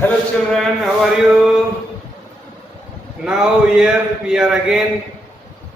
Hello children, how are you? Now here we are again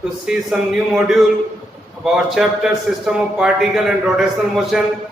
to see some new module of our chapter System of Particle and Rotational Motion.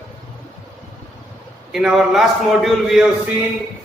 In our last module we have seen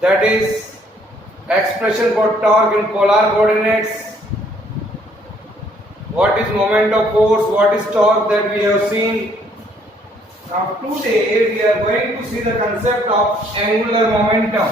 that is expression for torque in polar coordinates. What is moment of force, what is torque, that we have seen. Now today we are going to see the concept of angular momentum.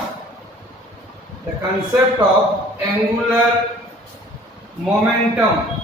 The concept of angular momentum.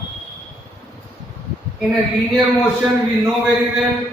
In a linear motion we know very well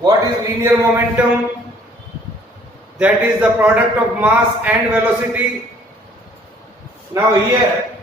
what is linear momentum. That is the product of mass and velocity. Now here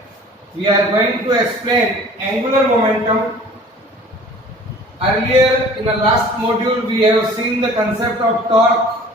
we are going to explain angular momentum. Earlier in the last module we have seen the concept of torque,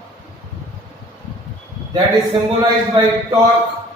that is symbolized by torque.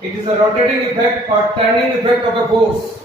It is a rotating effect or turning effect of a force.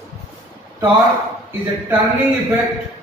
Torque is a turning effect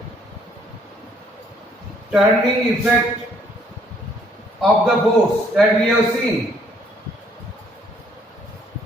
of the force that we have seen.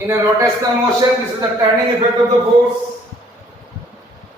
In a rotational motion, this is the turning effect of the force.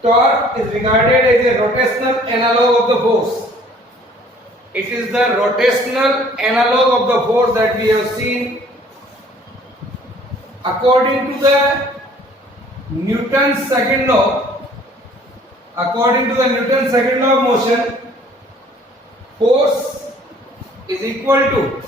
Torque is regarded as a rotational analog of the force. It is the rotational analog of the force that we have seen. According to the Newton's second law of motion, force is equal to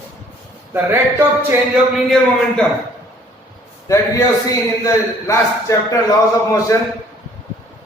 the rate of change of linear momentum that we have seen in the last chapter, laws of motion.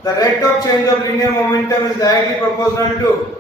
The rate of change of linear momentum is directly proportional to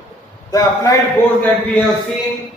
the applied force that we have seen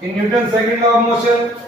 in Newton's second law of motion.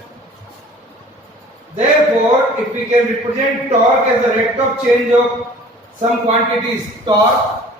Therefore, if we can represent torque as the rate of change of some quantities, torque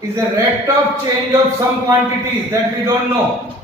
is the rate of change of some quantities that we don't know.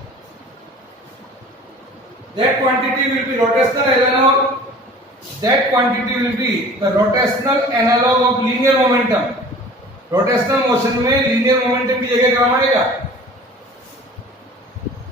That quantity will be rotational analog. That quantity will be the rotational analog of linear momentum. Rotational motion में linear momentum की जगह काम आएगा.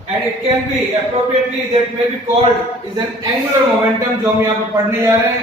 And it can be appropriately that may be called is an angular momentum, जो हम यहाँ पे पढ़ने जा रहे हैं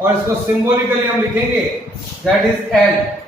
और इसको symbolically हम लिखेंगे, that is L.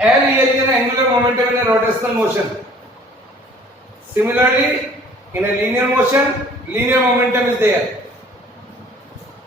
L is an angular momentum in a rotational motion. Similarly, in a linear motion, linear momentum is there.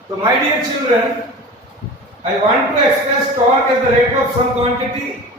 So my dear children, I want to express torque as the rate of some quantity.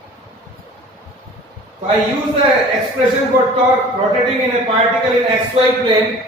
So I use the expression for torque rotating in a particle in xy plane.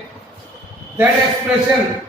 That expression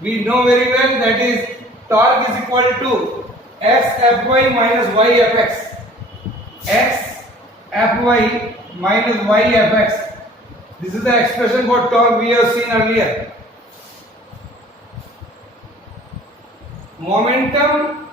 we know very well, that is torque is equal to x Fy minus y Fx. X Fy minus y Fx. This is the expression for torque we have seen earlier. Momentum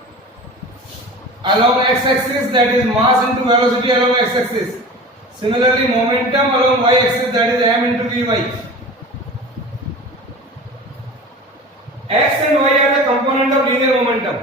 along x-axis, that is mass into velocity along x-axis. Similarly, momentum along y-axis, that is m into vy. X and y are the component of linear momentum.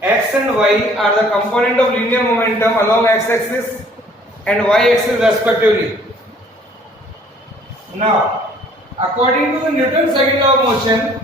X and y are the component of linear momentum along x-axis and y-axis respectively. Now, according to the Newton's second law of motion,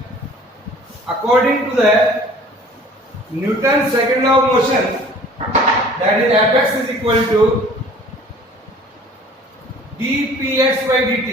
that is Fx is equal to dpx by dt.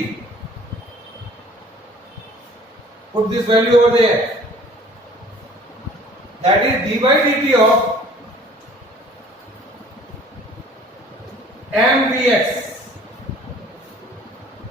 Put this value over there. That is d by dt of mvx.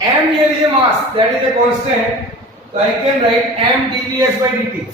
M here is a mass, that is a constant. So I can write m dvx by dt.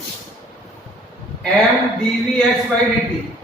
M dvx by dt.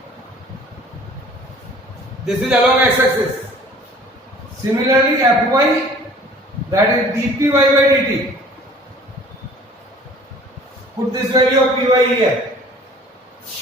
This is along x-axis. Similarly, Fy, that is dpy by dt. Put this value of py here.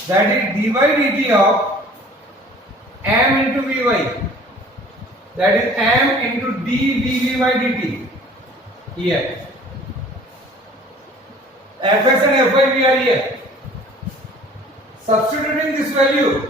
That is dy dt of m into vy. That is m into dvv by dt. Here. Fx and Fy we are here. Substituting this value,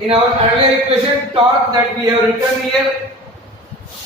in our earlier equation torque that we have written here,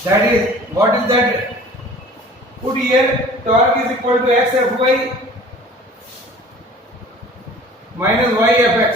that is, what is that? Put here, torque is equal to x Fy minus y Fx.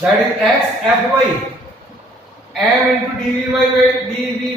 That is x Fy m into dv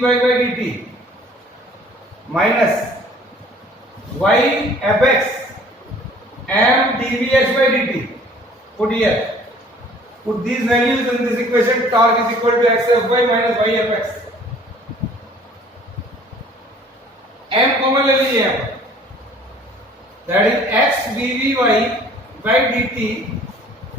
by dt minus y Fx m dvx by dt. Put here. Put these values in this equation. Torque is equal to x Fy minus y Fx. m common ले लीजिए यहाँ पर. That is x dvy by dt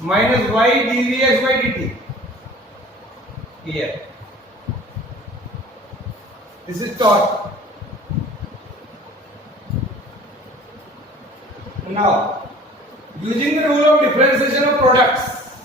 minus y dvx by dt. Here. This is torque. Now, using the rule of differentiation of products,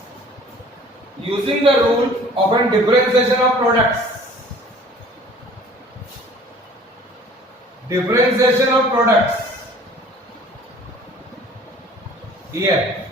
using the rule of differentiation of products, differentiation of products, here,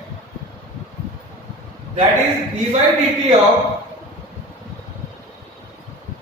that is d by dt of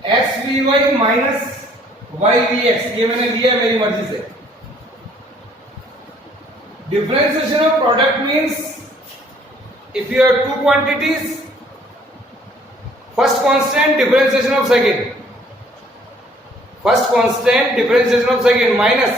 x vy minus y vx, ये मैंने लिया मेरी मर्जी से. Differentiation of product means if you have two quantities, first constant differentiation of second, first constant differentiation of second minus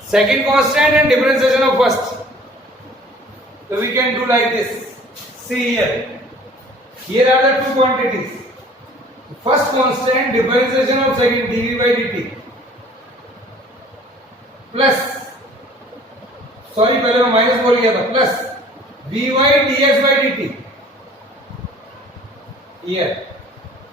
second constant and differentiation of first. So we can do like this. See here. Here are the two quantities. First constant differentiation of second dv by dt plus, sorry पहले मैं minus बोल गया था, plus v y d x by d t. ये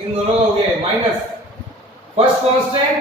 इन दोनों का हो गया माइनस फर्स्ट कांस्टेंट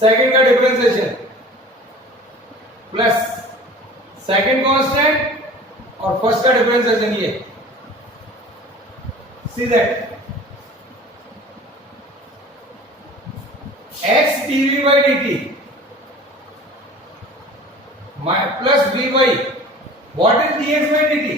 सेकंड का डिफरेंशिएशन प्लस सेकंड कांस्टेंट और फर्स्ट का डिफरेंशिएशन. ये see that x d v by d t plus Vy. What is dx by dt?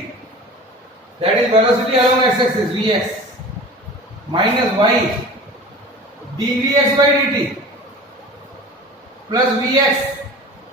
That is velocity along x-axis Vx minus y dvx by dt plus Vx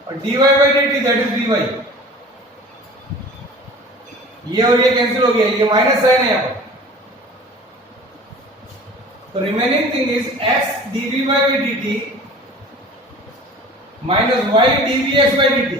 और dy by dt, that is Vy. ये और ये cancel हो गया, ये minus sign है यहाँ पर. तो remaining thing is x dv by dt minus y dvx by dt.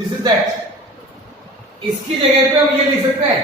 This is that. इसकी जगह पे हम ये लिख सकते हैं.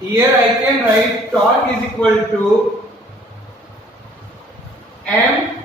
Here I can write torque is equal to m.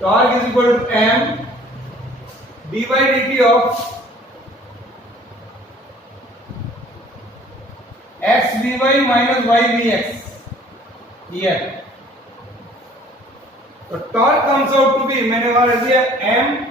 Torque is equal to m d by dt of x vy minus y vx. Here. So torque comes out to be, मैंने वहां रख दिया m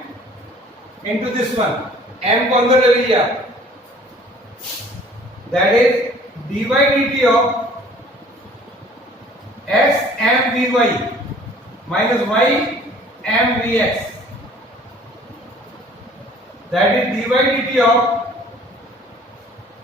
into this one, m को अंदर ले लीजिए आप. That is dy dt of x m vy minus y m vx. That is dy dt of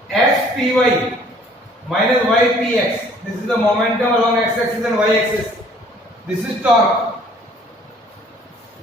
x py minus y px. This is the momentum along x-axis and y-axis. This is torque.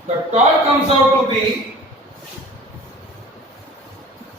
The torque comes out to be,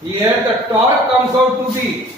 here the torque comes out to be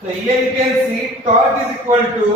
so here you can see torque is equal to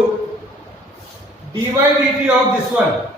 dy dt of this one.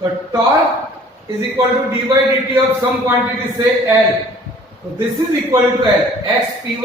The torque is equal to dy dt of some quantity, say L. So this is equal to L, x py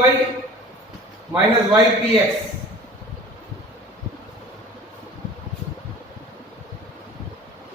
minus y px.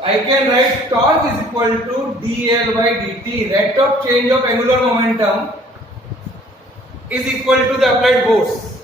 I can write torque is equal to dl by dt, rate of change of angular momentum, is equal to the applied force.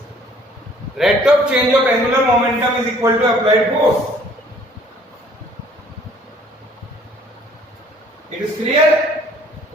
Rate of change of angular momentum is equal to applied force. It is clear?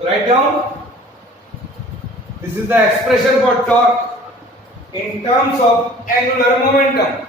Write down. This is the expression for torque in terms of angular momentum.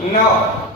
Now,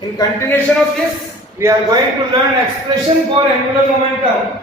in continuation of this, we are going to learn expression for angular momentum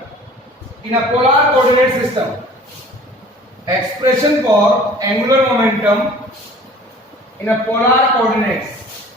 in a polar coordinate system. Expression for angular momentum in a polar coordinates.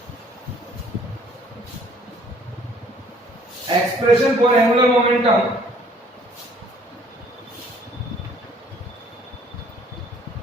Expression for angular momentum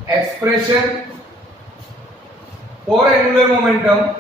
expression for angular momentum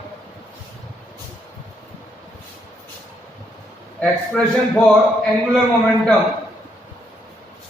expression for angular momentum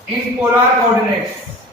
in polar coordinates.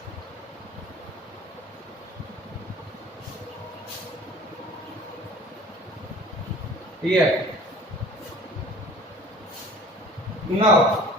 Here. Now,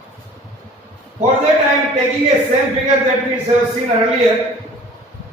for that I am taking a same figure that we have seen earlier.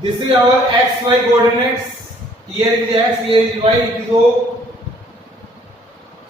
This is our xy coordinates. Here is x, here is y, it is O.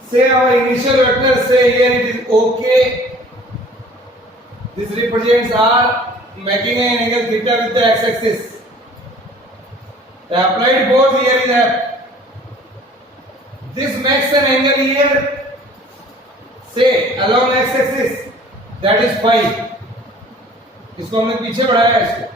Say our initial vector, say here it is OK. This represents R, making an angle theta with the x-axis. The applied force here is F. This makes an angle here, say along x-axis, that is phi. इसको हमने पीछे बढ़ाया इसको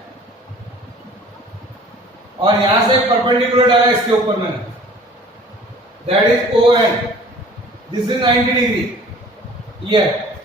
और यहां से perpendicular डाला इसके ऊपर मैंने, that is ON. This is 90 degree. Here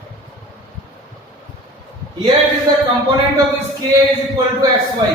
it is the component of this K is equal to xy.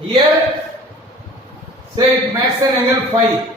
Here say it makes an angle phi.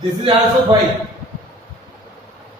This is also phi.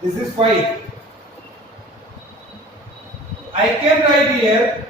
This is phi. I can write here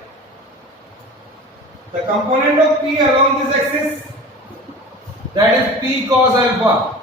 the component of P along this axis, that is P cos alpha,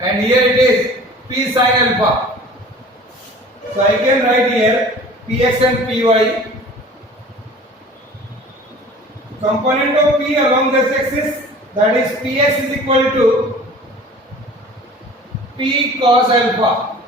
and here it is P sin alpha. So I can write here Px and Py. Component of P along this axis, that is Px is equal to P cos alpha.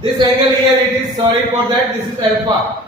This angle here it is, sorry for that, this is alpha.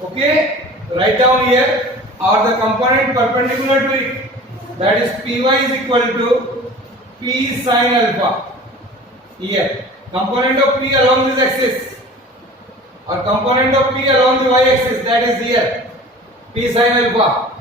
Okay, write down here, or the component perpendicular to it, that is Py is equal to P sin alpha. Here, component of P along this axis, or component of P along the y axis, that is here, P sin alpha.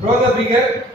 Draw the figure.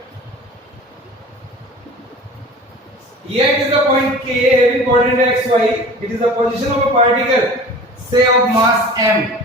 Here it is the point K having coordinate xy. It is the position of a particle, say of mass m.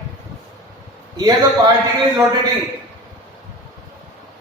Here the particle is rotating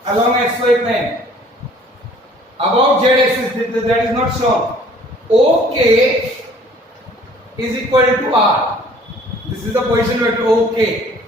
along xy plane. Above z axis, that is not shown. OK is equal to R. This is the position vector OK.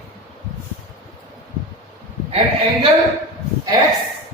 And angle x,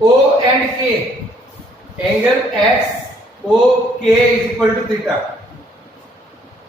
O and K. Angle x, O, K is equal to theta.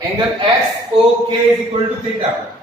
Angle x, O, K is equal to theta.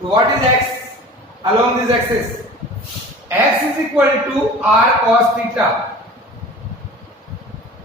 So what is x along this axis? X is equal to R cos theta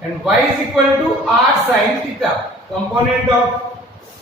and y is equal to R sin theta. Component of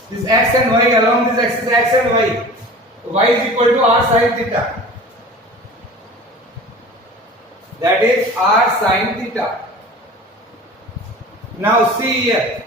this x and y along this axis, x and y. Y is equal to R sin theta. That is R sin theta. Now see here.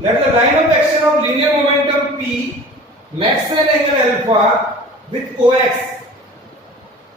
Let the line of action of linear momentum P makes an angle alpha with OX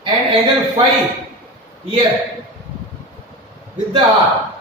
and angle phi here with the R.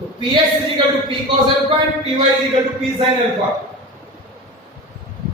So Px is equal to P cos alpha and Py is equal to P sin alpha.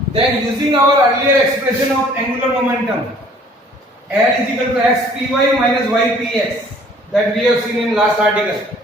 Then using our earlier expression of angular momentum, L is equal to xpy minus ypx, that we have seen in last article.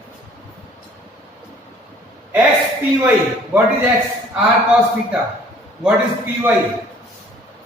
xpy, what is x? R cos theta. What is py?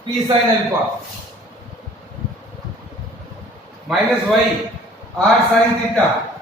P sin alpha. Minus y, R sin theta.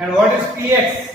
And what is px?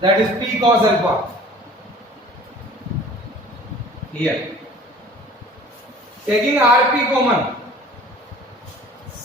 That is P cos alpha. Here. Taking Rp common,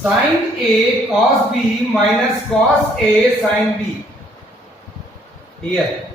sin A cos B minus cos A sin B. Here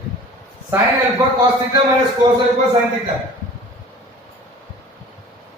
sin alpha cos theta minus cos alpha sin theta.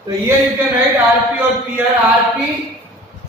So here you can write RP or PR. RP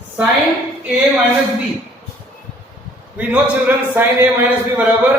sin A minus B. We know children sin A minus B बराबर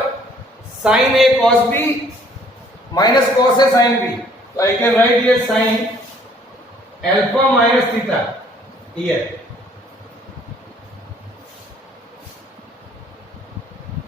sin A cos B minus cos A sin B. So I can write here sin alpha minus theta here.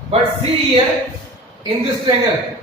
But see here in this triangle,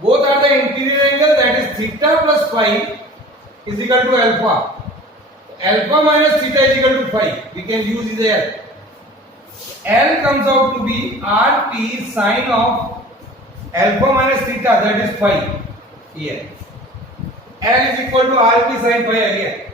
both are the interior angle, that is theta plus phi is equal to alpha. Alpha minus theta is equal to phi. We can use it there. L comes out to be RP sin of alpha minus theta, that is phi here. L is equal to RP sin phi again.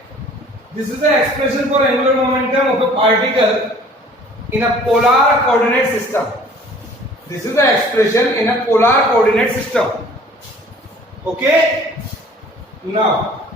This is the expression for angular momentum of a particle in a polar coordinate system. This is the expression in a polar coordinate system. Okay? Now,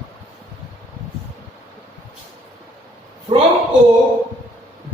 from O,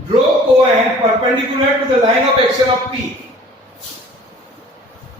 draw ON perpendicular to the line of action of P.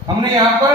हमने यहां पर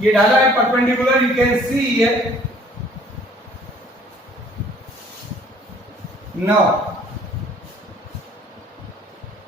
ये डाला है perpendicular, you can see here. Now,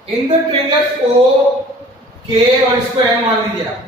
in the triangle O K और इसको M मान लीजिए आप.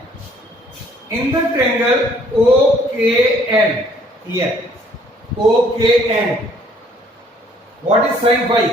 In the triangle OKN here, OKN, what is sin phi?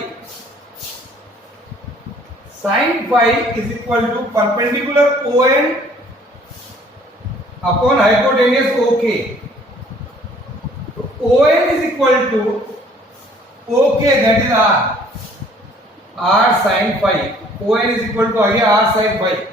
Sin phi is equal to perpendicular ON upon hypotenuse OK. So ON is equal to OK, that is R. R sin phi. ON is equal to again R sin phi.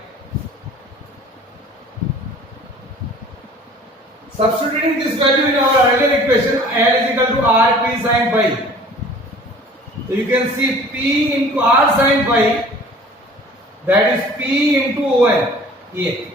Substituting this value in our earlier equation, L is equal to RP sin phi. So you can see P into R sin phi, that is P into ON. ये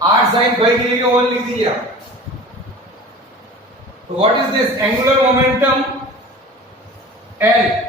R sin phi के लिए ON लिख दीजिए आप. So what is this? Angular momentum L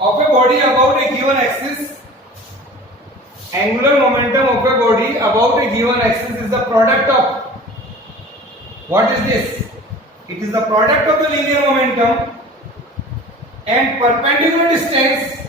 of a body about a given axis. Angular momentum of a body about a given axis is the product of, what is this? It is the product of the linear momentum and perpendicular distance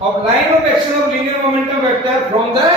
of line of action of linear momentum vector from the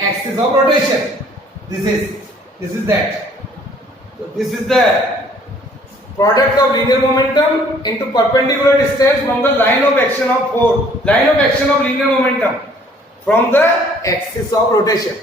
axis of rotation. This is that. So this is the product of linear momentum into perpendicular distance from the line of action of linear momentum from the axis of rotation.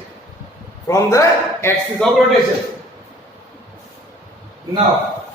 From the axis of rotation. Now,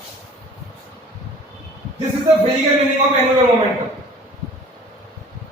this is the physical meaning of angular momentum.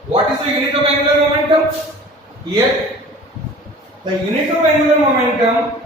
What is the unit of angular momentum? Here, the unit of angular momentum,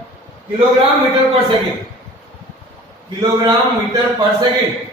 kilogram meter per second. Kilogram meter per second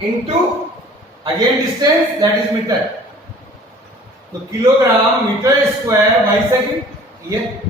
into again distance, that is meter. So kilogram meter square by second here.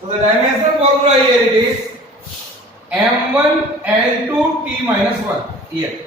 So the dimensional formula here it is m1 L2 t minus 1 here.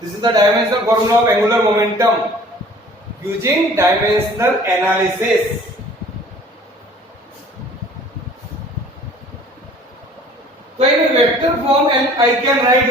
This is the dimensional formula of angular momentum using dimensional analysis. So in a vector form, and I can write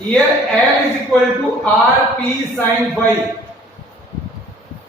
here L is equal to RP sin phi.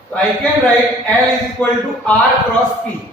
So I can write L is equal to R cross P.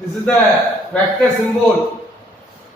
This is the vector symbol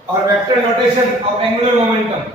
or vector notation of angular momentum.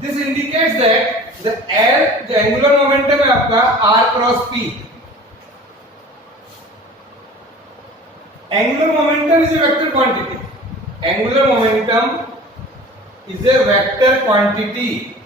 This indicates that the angular momentum है आपका R cross P. Angular momentum is a vector quantity. Angular momentum is a vector quantity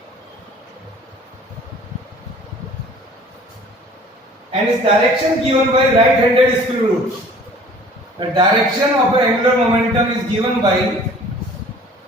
and its direction given by right-handed screw rule. The direction of an angular momentum is given by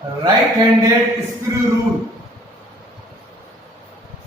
right-handed screw rule.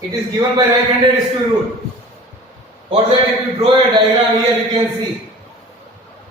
It is given by right-handed screw rule. For that, if you draw a diagram here, you can see.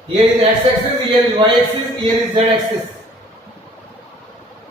Here is x-axis, here is y-axis, here is z-axis.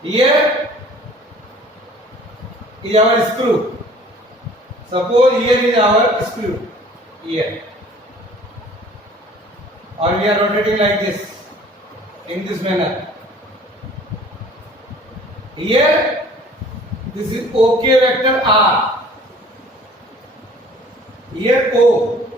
Here is our screw. Suppose here is our screw. Here. Or we are rotating like this. In this manner. Here, this is OK vector R. Here O.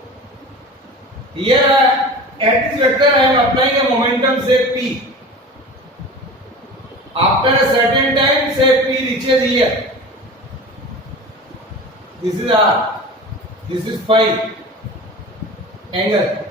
Here at this vector I am applying a momentum, say P. After a certain time, say P reaches here. This is R. This is phi angle.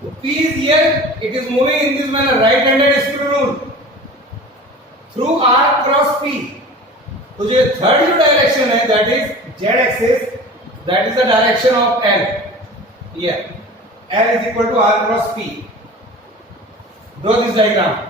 So P is here. It is moving in this manner. Right-handed screw rule through R cross P. तो जो third जो direction है, that is z axis, that is the direction of L. Here, L is equal to R cross P. Draw this diagram.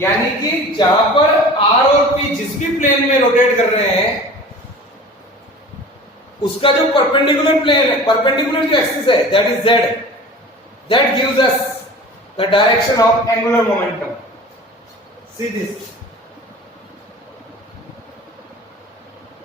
यानी कि जहां पर R और P जिस भी प्लेन में रोटेट कर रहे हैं, उसका जो परपेंडिकुलर प्लेन है, परपेंडिकुलर जो एक्सिस है, that is Z, that gives us the direction of angular momentum. See this.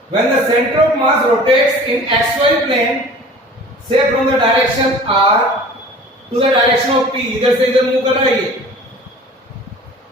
When the center of mass rotates in xy plane, say from the direction R to the direction of P, इधर से इधर move कर रहा है ये.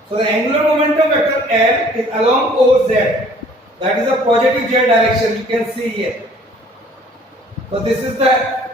So the angular momentum vector L is along OZ. That is the positive Z direction. You can see here. So this is the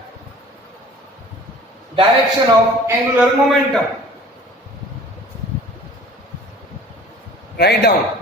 direction of angular momentum. Write down.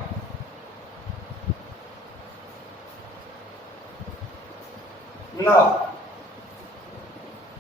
Now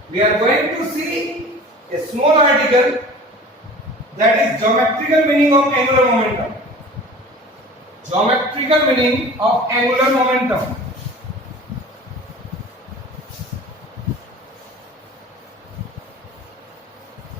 we are going to see a small article, that is geometrical meaning of angular momentum. Geometrical meaning of angular momentum.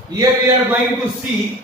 Here we are going to see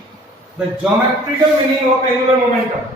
the geometrical meaning of angular momentum.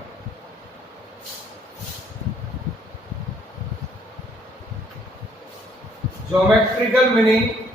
Geometrical meaning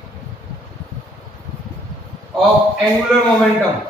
of angular momentum.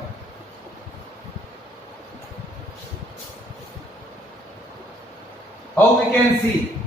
How we can see?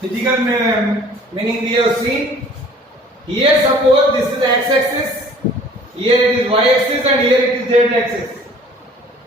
Physical meaning we have seen. Here suppose this is x-axis, here it is y-axis and here it is z-axis.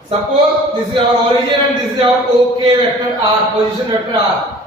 Suppose this is our origin and this is our OK vector R, position vector R.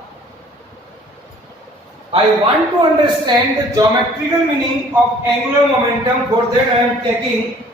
I want to understand the geometrical meaning of angular momentum. For that I am taking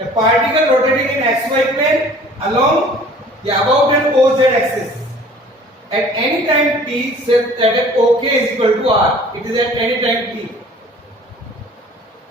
a particle rotating in xy plane along about an OZ axis. At any time t, say that OK is equal to R. It is at any time t.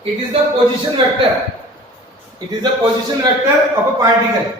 It is the position vector. It is the position vector of a particle.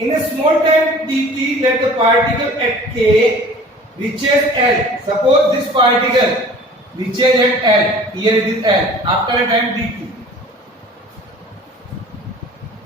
In a small time dt, let the particle at K reaches L. Suppose this particle reaches at L. Here it is L. After a time dt.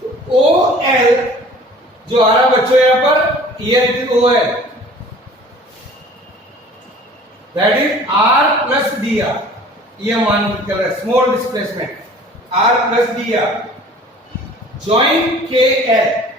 So OL जो आ रहा बच्चों यहाँ पर, here it is OL. That is R plus dr. ये मान कर रहा है, small displacement. R plus dr. Join KL,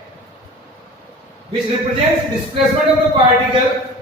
which represents displacement of the particle.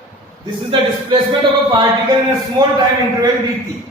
This is the displacement of a particle in a small time interval dt.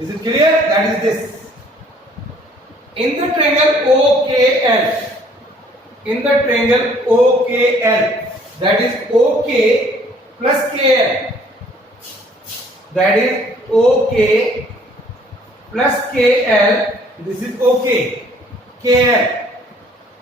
Is it clear? That is this. In the triangle OKL. In the triangle OKL, that is OK plus KL, that is OK plus KL, this is OK, KL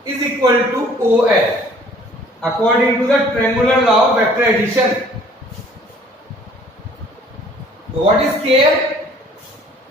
is equal to OL according to the triangular law of vector addition. So what is KL?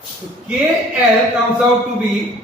So KL comes out to be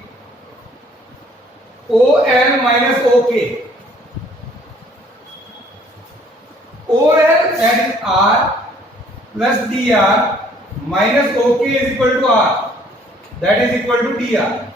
OL minus OK. OL, that is R plus dr minus OK is equal to R, that is equal to dr.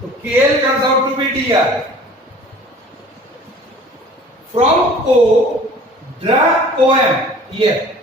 So KL comes out to be dr. From O, draw OM here.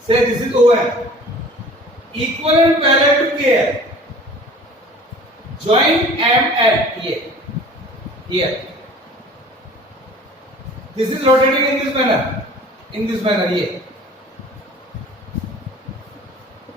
Say this is OM. Equal and parallel to KL. Join ML here. Here. This is rotating in this manner. In this manner here.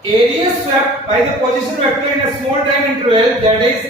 Area swept by the position vector in a small time interval, that is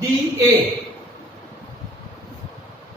dA.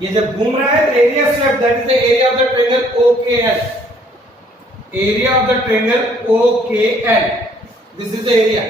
ये जब घूम रहा है तो area swept, that is the area of the triangle OKL. Area of the triangle OKL. This is the area.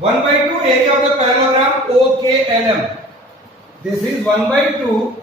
1/2 area of the parallelogram OKLM. This is 1/2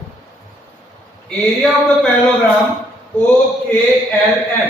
area of the parallelogram OKLM.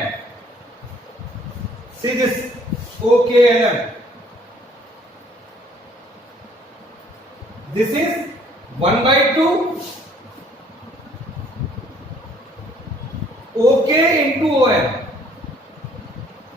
See this OKLM. This is 1/2 OK into OM.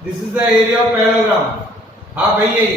This is the area of parallelogram. हाँ भाई ये.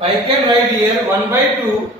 I can write here 1/2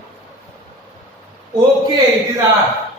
OK, it is R,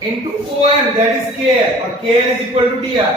into OM, that is KL, or KL is equal to DR,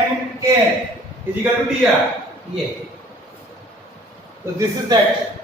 MKL is equal to DR. Yeah. So this is that.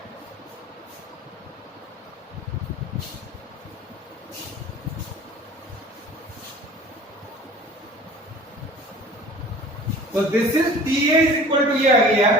So this is TA is equal to ये आ गया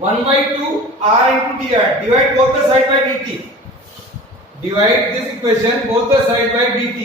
1/2 R into dr. Divide both the side by dt. Divide this equation both the side by dt.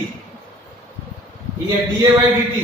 Here dA by dt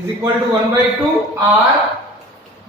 is equal to 1/2 R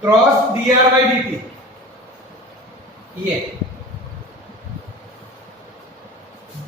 cross dr by dt. Here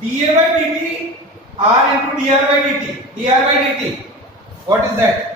dA by dt R into dr by dt. Dr by dt. What is that?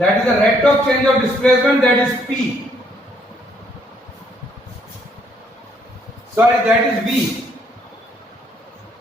That is the rate of change of displacement, that is P. Sorry, that is V.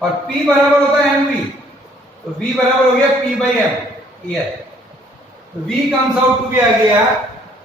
और P बराबर होता है mv. तो V बराबर हो गया P by M. Here. तो V comes out to be आ गया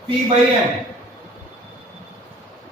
P by M.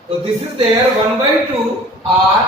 So this is there 1/2 R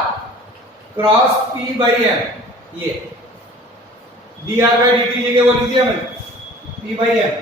cross P by M. ये dr by dt जगह वो लीजिए मैंने P by M.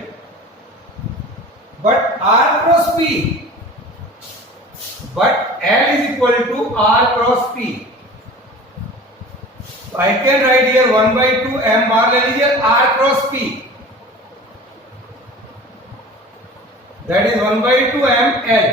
But R cross P, but L is equal to R cross P. So I can write here 1/2 M bar ले लीजिए R cross P. That is 1/2 M L.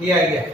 ये आ गया.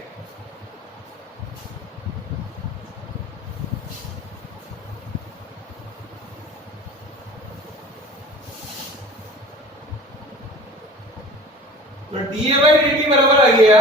तो dA by dt बराबर आ गया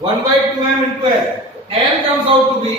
1/2 M into L. M comes out to be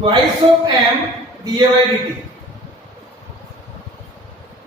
twice of M dA by dt.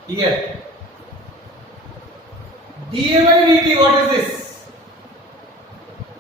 Here dA by dt, what is this?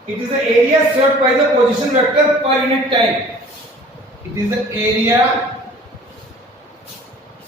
It is the area swept by the position vector per unit time. It is the area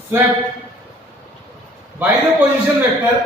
swept by the position vector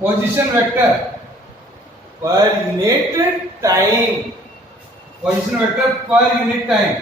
per unit time. Position vector per unit time.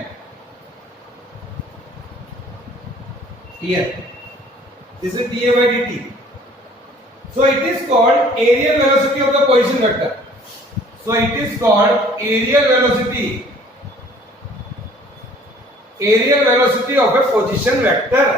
Here this is dA by dt. So it is called aerial velocity of the position vector. So it is called aerial velocity of a position vector.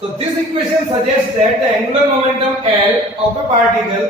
So this equation suggests that the angular momentum L of a particle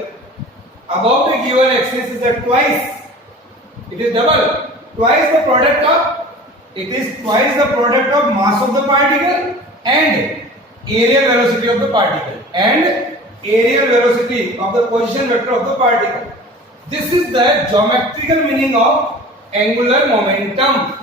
above the given axis is at twice, it is double, twice the product of mass of the particle and aerial velocity of the particle and aerial velocity of the position vector of the particle. This is the geometrical meaning of angular momentum.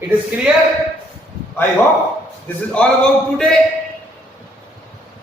It is clear? I hope this is all about today.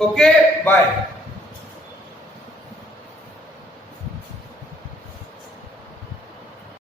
Okay, bye.